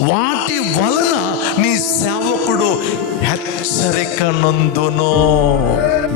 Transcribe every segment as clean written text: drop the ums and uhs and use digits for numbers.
వాటి వలన నీ సేవకుడు హెచ్చరిక నందును.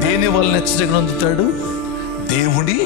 దేని వలన హెచ్చరిక నందుతాడు? దేవుని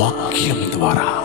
వాక్యం ద్వారా.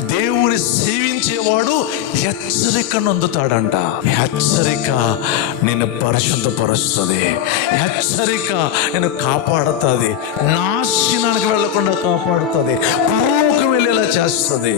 దేవుని సేవించేవాడు హెచ్చరిక నందుతాడంట. హెచ్చరిక నిన్ను పరిశుద్ధపరుస్తుంది. హెచ్చరిక నిన్ను కాపాడుతుంది. నాశనానికి వెళ్లకుండా కాపాడుతుంది. పరలోకం వెళ్ళేలా చేస్తుంది.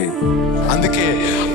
అందుకే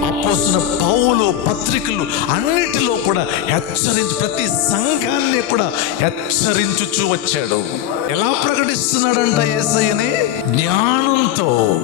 అపోస్తలుడైన పౌలు పత్రికలు అన్నిటిలో కూడా హెచ్చరించి, ప్రతి సంఘాన్ని కూడా హెచ్చరించుచూ వచ్చాడు. ఎలా ప్రకటిస్తున్నాడంట యేసయ్యని? జ్ఞానంతో.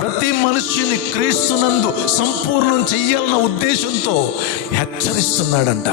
ప్రతి మనుష్యుని క్రీస్తునందు సంపూర్ణం చెయ్యాలన్న ఉద్దేశంతో హెచ్చరిస్తున్నాడంట.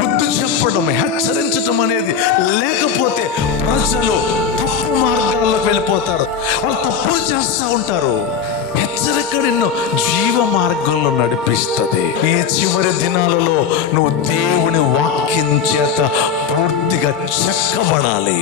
బుద్ధి చెప్పడం, హెచ్చరించడం అనేది లేకపోతే ప్రజలు తప్పు మార్గాల్లోకి వెళ్ళిపోతారు. వాళ్ళు తప్పులు చేస్తూ ఉంటారు. హెచ్చరిక నిన్ను జీవ మార్గంలో నడిపిస్తుంది. ఈ చివరి దినాలలో నువ్వు దేవుని వాక్యం చేత పూర్తిగా చెక్కబడాలి,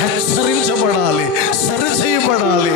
హెచ్చరించబడాలి, సరిచేయబడాలి,